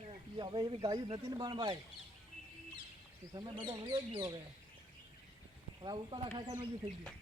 હવે એવી ગાયું નથી ને પણ ભાઈ એ સમય બધો વયો ગયો હવે આ ઉકાળા ખાખાનું જ થઈ ગયું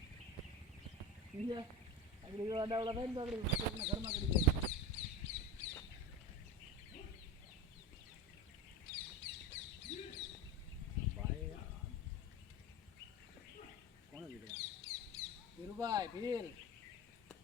સમજ્યા આગળ એવા દાવડા થાય ને તો આપણે કોકના ઘરમાં કરી જાય ભાઈ કોણ દીકરા ધીરુભાઈ ભીલ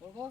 ઓળખો